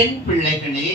என் பிள்ளைகளே,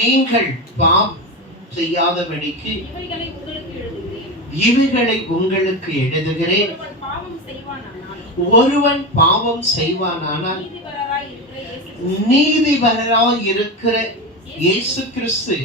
நீங்கள் பாவம் செய்யாதபடிக்கு இவைகளை உங்களுக்கு எழுதுகிறேன். ஒருவன் பாவம் செய்வானானால் நீதிபரராய் இருக்கிற இயேசு கிறிஸ்து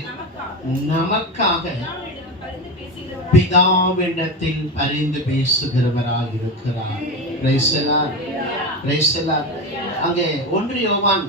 நமக்காக பிதாவிடத்தில் பரிந்து பேசுகிறவராய் இருக்கிறார். Praise the Lord, praise the Lord. அங்கே 1 யோவான்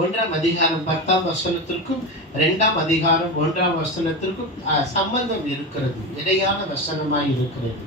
1ஆம் அதிகாரம் 10ஆம் வசனத்திற்கும் 2ஆம் அதிகாரம் 1ஆம் வசனத்திற்கும் சம்பந்தம் இருக்கிறது, இடையான வசனமாய் இருக்கிறது.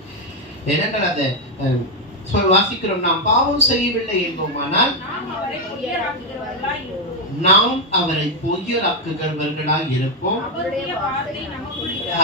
ஏனென்றால் அதை வாசிக்கிறோம். நாம் பாவம் செய்யவில்லை என்போமானால் நாம் அவரை பொய்யராக்குகிறவர்களாய் இருப்போம்.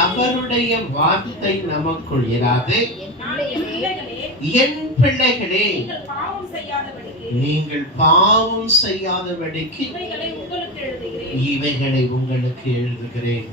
அவருடைய வார்த்தை நமக்குள் இராது. என் பிள்ளைகளே, நீங்கள் பாவம் செய்யாதபடிக்கு இவைகளை உங்களுக்கு எழுதுகிறேன்.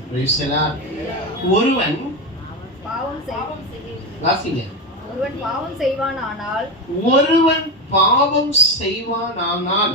ஒருவன் வாசிங்க. ஒருவன் பாவம் செய்வானானால்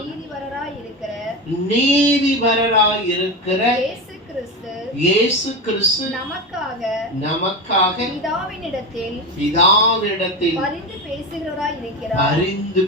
நீதிபரராய் இருக்கிற இயேசு கிறிஸ்து நமக்காக பிதாவினிடத்தில் பரிந்து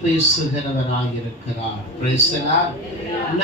பேசுகிறவராய் இருக்கிறார். Praise the Lord.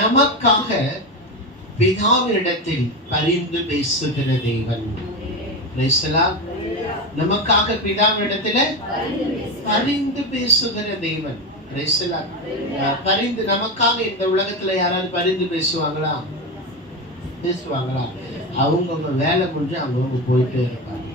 நமக்காக பிதாவினிடத்தில் பரிந்து பேசுகிற தேவன். Praise the Lord. நமக்காக பிதாவினிடத்தில் பரிந்து பேசுகிற தேவன். Praise the Lord. பரிந்து நமக்காக இந்த உலகத்துல யாராவது பரிந்து பேசுவாங்களா? பேசுவாங்களா? அவங்கவுங்க வேலை முடிஞ்சு அவங்கவுங்க போயிட்டே இருப்பாங்க.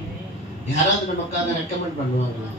யாராவது நமக்காக ரெக்கமெண்ட் பண்ணுவாங்களா?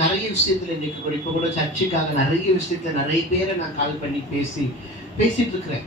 நிறைய விஷயத்துல இன்னைக்கு கூட இப்ப கூட சர்ச்சுக்காக நிறைய விஷயத்துல நிறைய பேரை நான் கால் பண்ணி பேசிட்டு இருக்கிறேன்.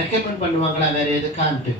ரெக்கமெண்ட் பண்ணுவாங்களா வேற எதுக்கான்ட்டு?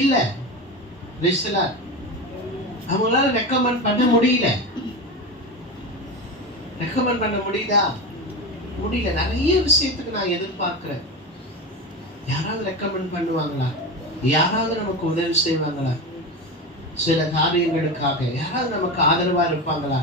இல்ல. Praise the Lord. அவங்களால ரெக்கமெண்ட் பண்ண முடியல. ரெக்கமெண்ட் பண்ண முடியுதா? முடியல. நிறைய விஷயத்துக்கு நான் எதிர்பார்க்கிறேன். யாராவது ரெக்கமெண்ட் பண்ணுவாங்களா? யாராவது நமக்கு உதவி செய்வாங்களா? சில காரியங்களுக்காக யாராவது நமக்கு ஆதரவா இருப்பாங்களா?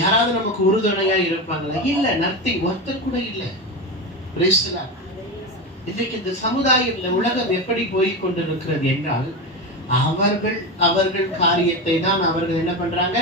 யாராவது நமக்கு உறுதுணையா இருப்பாங்களா? இல்ல. நத்திங். ஒருத்தர் கூட இல்ல. Praise the Lord. இன்றைக்கு இந்த சமுதாயம், இந்த உலகம் எப்படி போய் கொண்டிருக்கிறது என்றால், அவர்கள் காரியத்தை தான் அவர்கள் என்ன பண்றாங்க?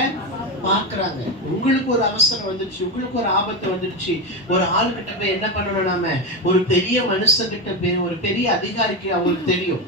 பார்க்கறாங்க. உங்களுக்கு ஒரு அவசரம் வந்துருச்சு, உங்களுக்கு ஒரு ஆபத்து வந்துருச்சு, ஒரு ஆளுகிட்ட போய் என்ன பண்ணணும்? நாம ஒரு பெரிய மனுஷங்கிட்ட போய், ஒரு பெரிய அதிகாரிக்கு அவங்களுக்கு தெரியும்.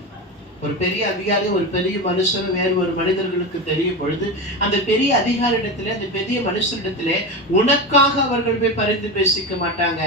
ஒரு பெரிய அதிகாரி, ஒரு பெரிய மனுஷன் வேறு ஒரு மனிதர்களுக்கு தெரியும் பொழுது, அந்த பெரிய அதிகாரிடத்திலே, அந்த பெரிய மனுஷனிடத்திலே உனக்காக அவர்கள் போய் பரிந்து பேசிக்க மாட்டாங்க.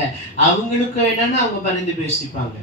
அவங்களுக்கு என்னன்னா அவங்க பரிந்து பேசிப்பாங்க.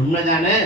உண்மைதானே?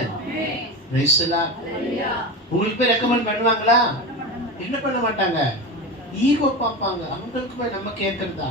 உங்களுக்கு போய் ரெக்கமெண்ட் பண்ணுவாங்களா? என்ன பண்ண மாட்டாங்க? ஈகோ பார்ப்பாங்க. அவங்களுக்கு போய் நம்ம கேட்கறதா?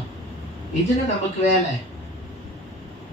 இதுன்னு நமக்கு வேலை.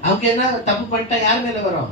அவங்க என்ன தப்பு பண்ணிட்டா யார் மேல வரும்?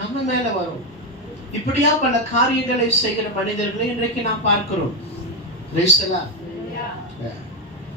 நம்ம மேல வரும். இப்படியா பல காரியங்களை செய்கிற மனிதர்களை இன்றைக்கு நாம் பார்க்கிறோம்.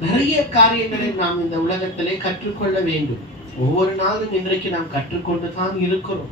நிறைய காரியங்களை நாம் இந்த உலகத்திலே கற்றுக்கொள்ள வேண்டும். ஒவ்வொரு நாளும் இன்றைக்கு நாம் கற்றுக்கொண்டு தான் இருக்கிறோம்.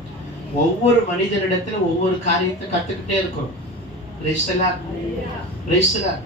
ஒவ்வொரு மனிதனிடத்துல ஒவ்வொரு காரியத்தை கத்துக்கிட்டே இருக்கிறோம்.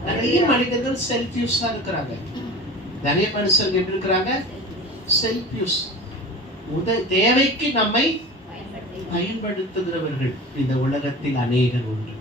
நிறைய மனிதர்கள் செல்ஃபியூஸா இருக்கிறாங்க. நிறைய மனுஷர்கள் எப்படி இருக்கிறாங்க? செல்ஃபியூஸ். தேவைக்கு நம்மை பயன்படுத்துகிறவர்கள் இந்த உலகத்தில் அநேகர் உண்டு.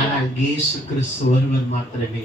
ஆனால் இயேசு கிறிஸ்து ஒருவர் மாத்திரமே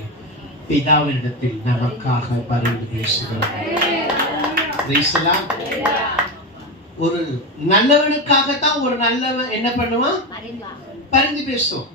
பிதாவினிடத்தில் நமக்காக பரிந்து பேசுகிறார். ஒரு நல்லவனுக்காகத்தான் ஒரு நல்லவன் என்ன பண்ணுவான்? பரிந்து பேசுவோம்.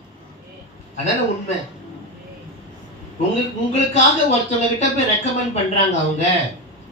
அதான உண்மை. உங்களுக்காக ஒருத்தவங்க கிட்ட போய் ரெக்கமெண்ட் பண்றாங்க. அவங்க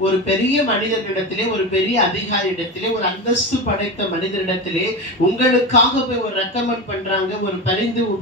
ஒரு பெரிய மனிதனிடத்திலே, ஒரு பெரிய அதிகாரியிடத்திலே, ஒரு அந்தஸ்து படைத்த மனிதனிடத்திலே உங்களுக்காக போய் ஒரு ரெக்கமெண்ட் பண்றாங்க, ஒரு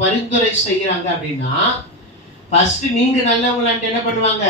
பரிந்துரை செய்யறாங்க அப்படின்னா, ஃபர்ஸ்ட் நீங்க நல்லவங்களான்ட்டு என்ன பண்ணுவாங்க?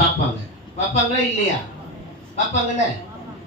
பார்ப்பாங்க. பார்ப்பாங்களா இல்லையா? பார்ப்பாங்கல்ல.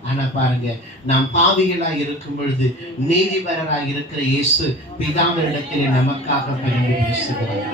ஆனா பாருங்க, நாம் பாவிகளா இருக்கும் பொழுது நீதிபரராக இருக்கிற இயேசு பிதாவினிடத்திலே நமக்காக பரிந்து பேசுகிறார்.